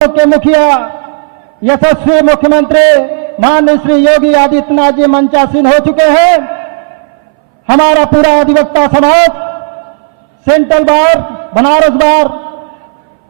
के मुखिया यशस्वी मुख्यमंत्री माननीय श्री योगी आदित्यनाथ जी मंचासीन हो चुके हैं। हमारा पूरा अधिवक्ता समाज सेंट्रल बार बनारस बार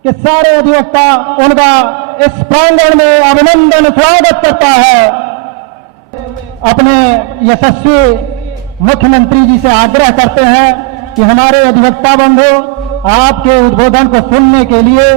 के सारे अधिवक्ता उनका इस प्रांगण में अभिनंदन स्वागत करता है। अपने यशस्वी मुख्यमंत्री जी से आग्रह करते हैं कि हमारे अधिवक्ता बंधु आपके उद्बोधन को सुनने के लिए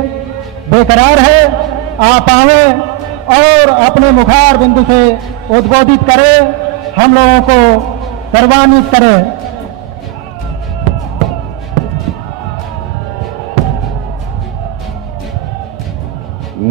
बेकरार है, आप आवे और अपने मुखार बिंदु से उद्बोधित करें, हम लोगों को गर्वान्वित करें।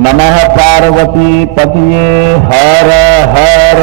नमः पार्वती पतिये हर हर।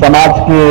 समाज के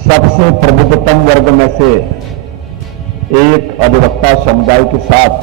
सबसे प्रबुद्धतम वर्ग में से एक अधिवक्ता समुदाय के साथ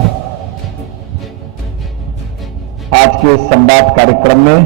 आज के संवाद कार्यक्रम में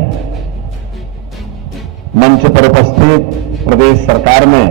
मंच पर उपस्थित प्रदेश सरकार में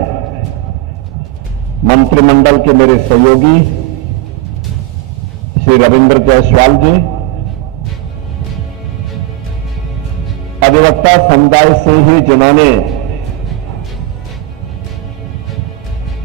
मंत्रिमंडल के मेरे सहयोगी श्री रविंद्र जायसवाल जी, अधिवक्ता समुदाय से ही जिन्होंने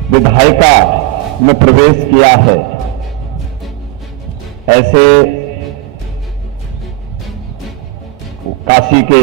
विधायिका में प्रवेश किया है, ऐसे काशी के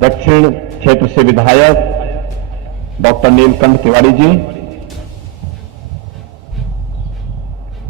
दक्षिण क्षेत्र से विधायक डॉक्टर नीलकंठ तिवारी जी,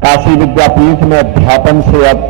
काशी विद्यापीठ में अध्यापन से अब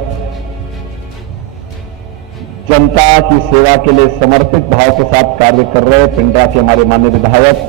जनता की सेवा के लिए समर्पित भाव के साथ कार्य कर रहे पिंडरा के हमारे माननीय विधायक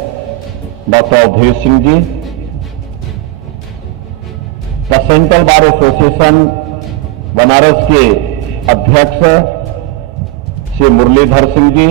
doctor Awadhesh Singh ji, the central bar association Banaras के अध्यक्ष Shri Murlidhar Singh ji,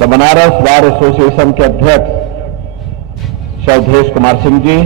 the Banaras bar association के अध्यक्ष Shri Awadhesh Kumar Singh ji,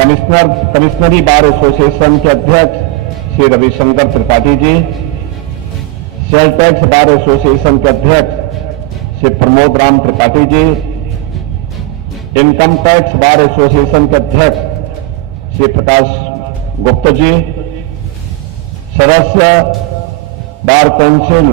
commissionary bar association के अध्यक्ष Shri Ravishankar Tripathi ji, sale tax bar association के अध्यक्ष Shri Pramod Ram Tripathi ji, income tax bar association के अध्यक्ष श्री प्रकाश गुप्ता जी, सदस्य बार काउंसिल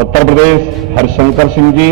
उत्तर प्रदेश हरिशंकर सिंह जी,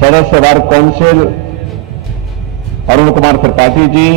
सदस्य बार काउंसिल अरुण कुमार त्रिपाठी जी,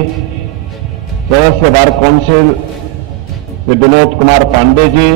सदस्य बार काउंसिल विनोद कुमार पांडे जी,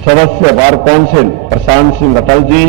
सदस्य बार काउंसिल प्रशांत सिंह अटल जी,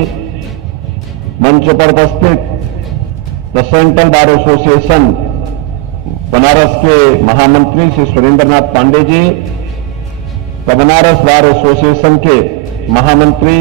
मंच पर उपस्थित the central bar association Banaras के महामंत्री Shri Surendranath Pandey ji, the Banaras bar association के महामंत्री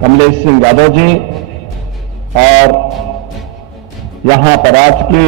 कमलेश सिंह यादव जी, और यहां पर आज के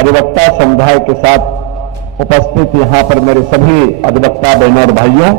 अधिवक्ता समुदाय के साथ उपस्थित यहां पर मेरे सभी अधिवक्ता बहनों और भाइयों,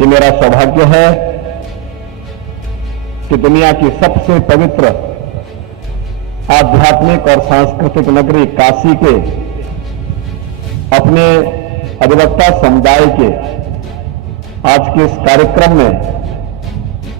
ये मेरा सौभाग्य है कि दुनिया की सबसे पवित्र आध्यात्मिक और सांस्कृतिक नगरी काशी के अपने अधिवक्ता समुदाय के आज के इस कार्यक्रम में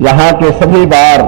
यहां के सभी बार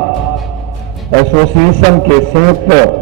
एसोसिएशन के संयुक्त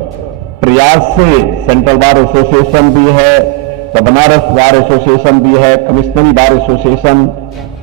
प्रयास से सेंट्रल बार एसोसिएशन भी है, तो बनारस बार एसोसिएशन भी है, कमिश्नरी bar association,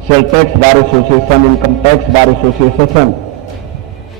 sale tax bar association, income tax bar association,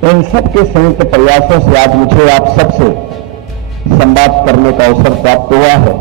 इन सबके संयुक्त प्रयासों से आज मुझे आप सबसे संवाद करने का अवसर प्राप्त हुआ है।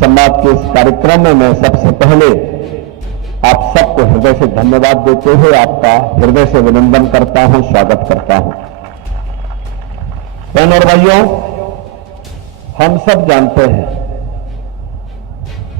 संवाद के इस कार्यक्रम में मैं सबसे पहले आप सबको हृदय से धन्यवाद देते हुए आपका हृदय से अभिनंदन करता हूं, स्वागत करता हूं। बहनों और भाइयों, हम सब जानते हैं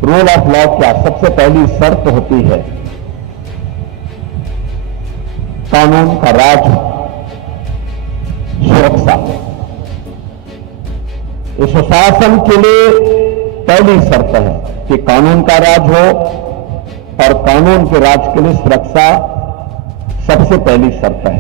रूल ऑफ लॉ क्या सबसे पहली शर्त होती है, कानून का राज, सुरक्षा। इस शासन के लिए पहली शर्त है कि कानून का राज हो, और कानून के राज के लिए सुरक्षा सबसे पहली शर्त है।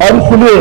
और इसलिए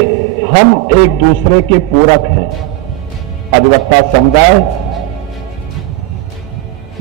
हम एक दूसरे के पूरक हैं। अधिवक्ता समुदाय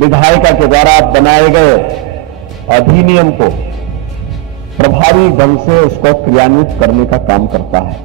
विधायिका के द्वारा बनाए गए अधिनियम को प्रभावी ढंग से उसको क्रियान्वित करने का काम करता है।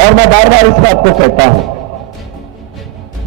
और मैं बार बार इस बात को कहता हूं,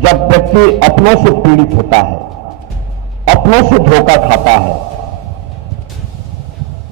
जब व्यक्ति अपनों से पीड़ित होता है, अपनों से धोखा खाता है,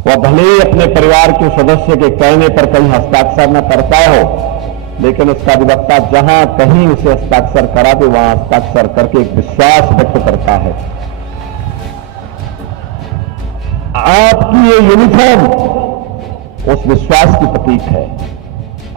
वह भले ही अपने परिवार के सदस्य के कहने पर कहीं हस्ताक्षर न करता हो, लेकिन उसका अधिवक्ता जहां कहीं उसे हस्ताक्षर करा दे वहां हस्ताक्षर करके एक विश्वास व्यक्त करता है। आपकी ये यूनिफॉर्म उस विश्वास की प्रतीक है,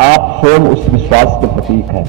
आप स्वयं उस विश्वास के प्रतीक है।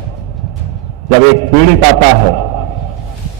जब एक पीड़ित आता है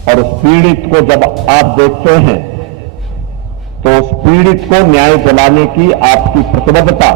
और उस पीड़ित को जब आप देखते हैं तो उस पीड़ित को न्याय दिलाने की आपकी प्रतिबद्धता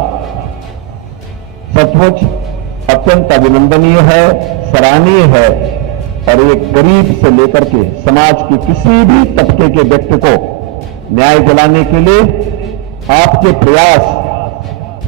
सचमुच अत्यंत अभिनंदनीय है, सराहनीय है। और एक गरीब से लेकर के समाज की किसी भी तबके के व्यक्ति को न्याय दिलाने के लिए आपके प्रयास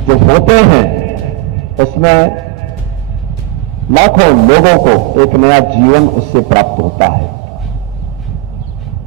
जो होते हैं उसमें लाखों लोगों को एक नया जीवन उससे प्राप्त होता है।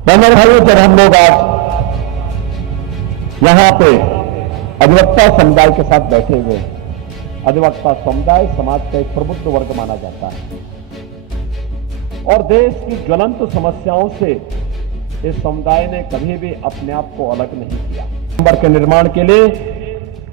बहनों भाइयों, जब हम लोग आज यहां पे अधिवक्ता समुदाय के साथ बैठे हुए हैं, अधिवक्ता समुदाय समाज का एक प्रबुद्ध वर्ग माना जाता है और देश की ज्वलंत समस्याओं से इस समुदाय ने कभी भी अपने आप को अलग नहीं किया। नंबर के निर्माण के लिए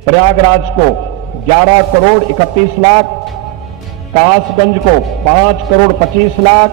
प्रयागराज को 11 करोड़ 31 लाख, कासगंज को 5 करोड़ 25 लाख,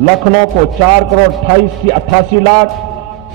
लखनऊ को 4 करोड़ 88 लाख,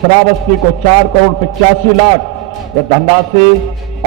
श्रावस्ती को 4 करोड़ 85 लाख यह धनराशि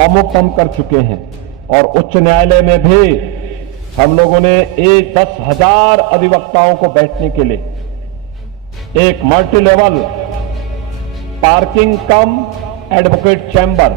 अमुक्त हम कर चुके हैं। और उच्च न्यायालय में भी हम लोगों ने 10,000 अधिवक्ताओं को बैठने के लिए एक मल्टी लेवल पार्किंग कम एडवोकेट चैम्बर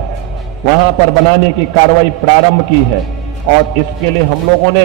वहां पर बनाने की कार्रवाई प्रारंभ की है। और इसके लिए हम लोगों ने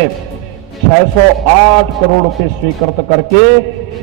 608 करोड़ रुपए स्वीकृत करके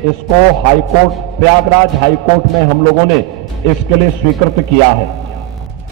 इसको हाईकोर्ट, प्रयागराज हाईकोर्ट में हम लोगों ने इसके लिए स्वीकृत किया है।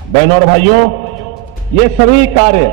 बहनों और भाइयों, ये सभी कार्य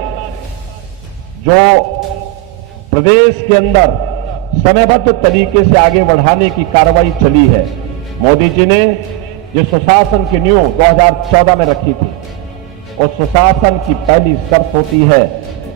जो प्रदेश के अंदर समयबद्ध तरीके से आगे बढ़ाने की कार्रवाई चली है, मोदी जी ने जो सुशासन की नींव 2014 में रखी थी, उस सुशासन की पहली शर्त होती है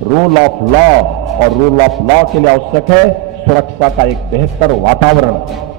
रूल ऑफ लॉ, और रूल ऑफ लॉ के लिए आवश्यक है सुरक्षा का एक बेहतर वातावरण।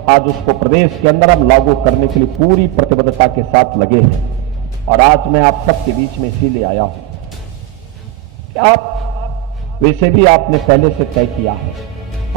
आज उसको प्रदेश के अंदर हम लागू करने के लिए पूरी प्रतिबद्धता के साथ लगे हैं। और आज मैं आप सबके बीच में इसीलिए आया हूं कि आप वैसे भी आपने पहले से तय किया है,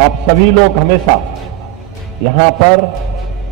आप सभी लोग हमेशा यहां पर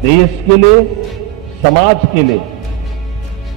देश के लिए, समाज के लिए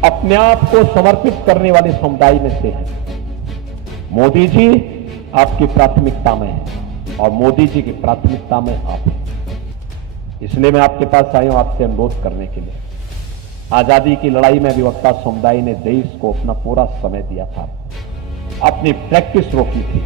अपने आप को समर्पित करने वाले समुदाय में से हैं। मोदी जी आपकी प्राथमिकता में है और मोदी जी की प्राथमिकता में आप हैं। इसलिए मैं आपके पास आया हूं आपसे अनुरोध करने के लिए। आजादी की लड़ाई में अधिवक्ता समुदाय ने देश को अपना पूरा समय दिया था, अपनी प्रैक्टिस रोकी थी।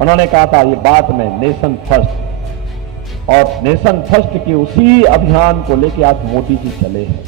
उन्होंने कहा था ये बात में नेशन फर्स्ट, और नेशन फर्स्ट के उसी अभियान को लेकर आज मोदी जी चले हैं।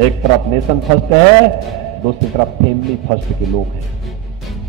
एक तरफ नेशन फर्स्ट है, दूसरी तरफ फैमिली फर्स्ट के लोग हैं।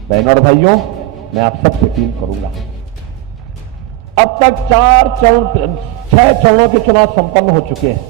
बहनों और भाइयों, मैं आप सबसे अपील करूंगा, अब तक 6 चरणों के चुनाव संपन्न हो चुके हैं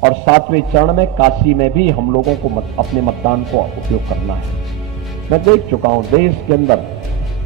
और 7वें चरण में काशी में भी हम लोगों को अपने मतदान को उपयोग करना है। मैं देख चुका हूं देश के अंदर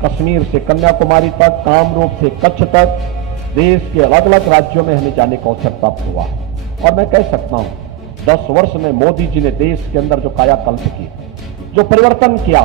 कश्मीर से कन्याकुमारी तक, कामरूप से कच्छ तक, देश के अलग अलग राज्यों में हमें जाने का अवसर प्राप्त हुआ। और मैं कह सकता हूं 10 वर्ष में मोदी जी ने देश के अंदर जो कायाकल्प की, जो परिवर्तन किया,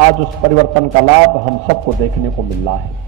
आज उस परिवर्तन का लाभ हम सबको देखने को मिल रहा है।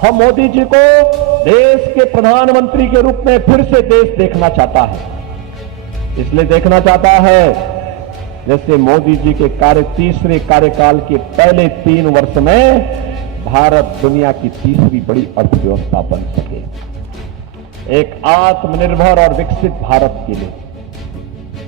हम मोदी जी को देश के प्रधानमंत्री के रूप में फिर से देश देखना चाहता है। इसलिए देखना चाहता है जैसे मोदी जी के तीसरे कार्यकाल के पहले 3 वर्ष में भारत दुनिया की तीसरी बड़ी अर्थव्यवस्था बन सके, एक आत्मनिर्भर और विकसित भारत के लिए,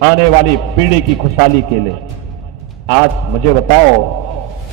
आने वाली पीढ़ी की खुशहाली के लिए। आज मुझे बताओ,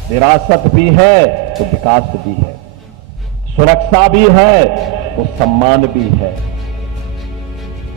विरासत भी है तो विकास भी है, सुरक्षा भी है तो सम्मान भी है,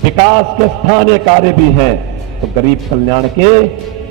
विकास के स्थानीय कार्य भी हैं तो गरीब कल्याण के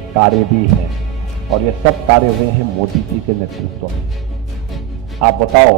कार्य भी हैं। और ये सब कार्य हुए हैं मोदी जी के नेतृत्व में। आप बताओ,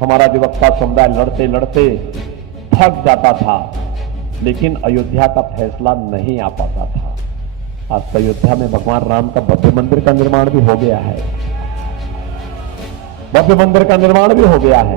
हमारा अधिवक्ता समुदाय लड़ते लड़ते थक जाता था, लेकिन अयोध्या का फैसला नहीं आ पाता था। आज तो अयोध्या में भगवान राम का भव्य मंदिर का निर्माण भी हो गया है, भव्य मंदिर का निर्माण भी हो गया है,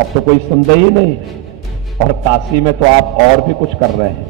अब तो कोई संदेह ही नहीं। और काशी में तो आप और भी कुछ कर रहे हैं।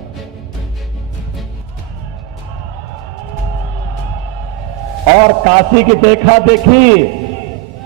और काशी की देखा देखी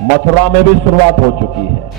मथुरा में भी शुरुआत हो चुकी है।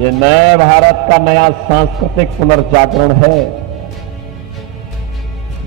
ये नए भारत का नया सांस्कृतिक पुनर्जागरण है।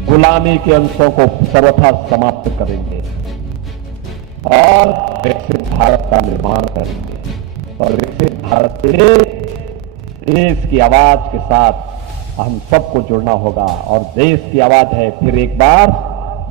गुलामी के अंशों को सर्वथा समाप्त करेंगे और विकसित भारत का निर्माण करेंगे। और विकसित भारत के देश की आवाज के साथ हम सबको जुड़ना होगा। और देश की आवाज है फिर एक बार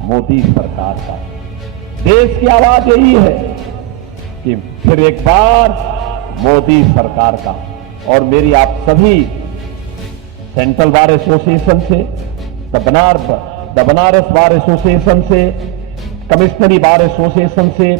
मोदी सरकार का। देश की आवाज यही है कि फिर एक बार मोदी सरकार का। और मेरी आप सभी सेंट्रल बार एसोसिएशन से, द बनारस बार एसोसिएशन से, कमिश्नरी बार एसोसिएशन से,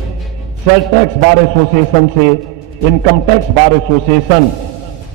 सेल्स टैक्स बार एसोसिएशन से, इनकम टैक्स बार एसोसिएशन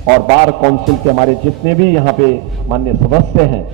और बार काउंसिल के हमारे जितने भी यहां पे माननीय सदस्य हैं,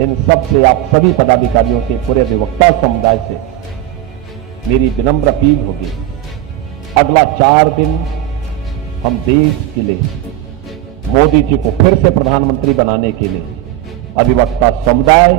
इन सब से, आप सभी पदाधिकारियों से, पूरे अधिवक्ता समुदाय से मेरी विनम्र अपील होगी, अगला 4 दिन हम देश के लिए मोदी जी को फिर से प्रधानमंत्री बनाने के लिए अधिवक्ता समुदाय,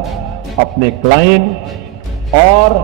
अपने क्लाइंट और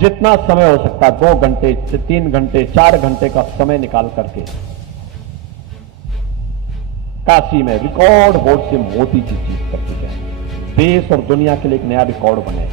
जितना समय हो सकता है 2 घंटे, 3 घंटे, 4 घंटे का समय निकाल करके काशी में रिकॉर्ड वोट से मोदी जी जीत करके जाए। देश और दुनिया के लिए एक नया रिकॉर्ड बने,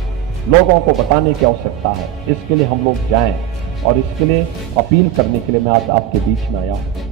लोगों को बताने की आवश्यकता है। इसके लिए हम लोग जाएं और इसके लिए अपील करने के लिए मैं आज आपके बीच में आया हूं।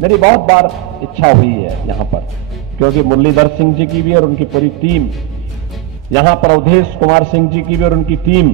मेरी बहुत बार इच्छा हुई है यहां पर, क्योंकि मुरलीधर सिंह जी की भी और उनकी पूरी टीम, यहां पर अवधेश कुमार सिंह जी की भी और उनकी टीम,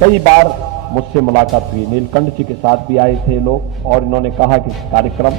कई बार मुझसे मुलाकात हुई। नीलकंठ जी के साथ भी आए थे लोग और इन्होंने कहा कि कार्यक्रम,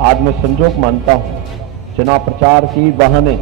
आज मैं संजोग मानता हूं, चुनाव प्रचार की बहाने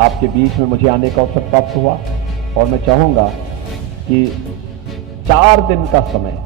आपके बीच में मुझे आने का अवसर प्राप्त हुआ। और मैं चाहूंगा कि 4 दिन का समय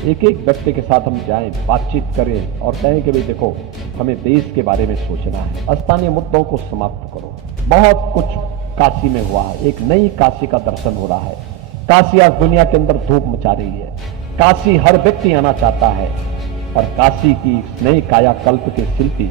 एक एक व्यक्ति के साथ हम जाएं, बातचीत करें और कहें कि भाई देखो, हमें देश के बारे में सोचना है, स्थानीय मुद्दों को समाप्त करो। बहुत कुछ काशी में हुआ है, एक नई काशी का दर्शन हो रहा है। काशी आज दुनिया के अंदर धूप मचा रही है। काशी हर व्यक्ति आना चाहता है और काशी की नई कायाकल्प के शिल्पी,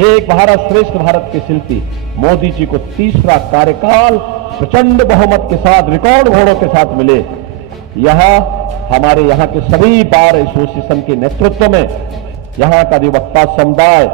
एक भारत श्रेष्ठ भारत के शिल्पी मोदी जी को तीसरा कार्यकाल प्रचंड बहुमत के साथ, रिकॉर्ड वोटों के साथ मिले। यह हमारे यहाँ के सभी बार एसोसिएशन के नेतृत्व में यहाँ का अधिवक्ता समुदाय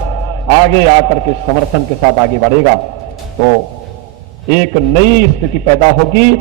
आगे आकर के समर्थन के साथ आगे बढ़ेगा तो एक नई स्थिति पैदा होगी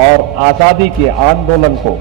और आजादी के आंदोलन को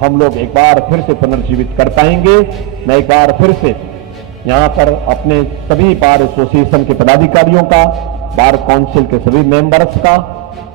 हम लोग एक बार फिर से पुनर्जीवित कर पाएंगे। मैं एक बार फिर से यहां पर अपने सभी बार एसोसिएशन के पदाधिकारियों का, बार काउंसिल के सभी मेंबर्स का,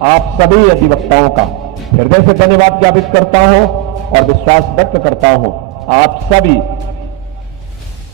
आप सभी अधिवक्ताओं का हृदय से धन्यवाद ज्ञापित करता हूं और विश्वास व्यक्त करता हूं आप सभी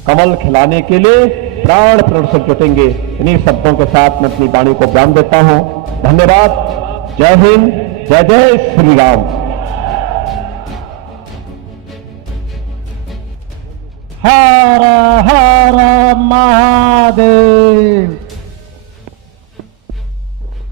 कमल खिलाने के लिए प्राण प्रण से जुटेंगे। इन्हीं शब्दों के साथ मैं अपनी वाणी को बयान देता हूं। धन्यवाद। जय हिंद, जय जय श्री राम। हर हर महादेव।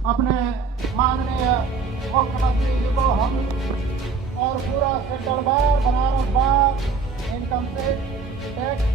अपने माननीय मुख्यमंत्री जी को हम और पूरा सेंट्रल बार, बनारस बार, इनकम टैक्स,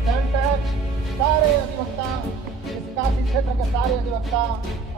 सेल टैक्स, सारे अधिवक्ता, इस काशी क्षेत्र के सारे अधिवक्ता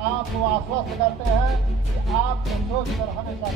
आपको आश्वस्त करते हैं कि आप संतोष कर हमेशा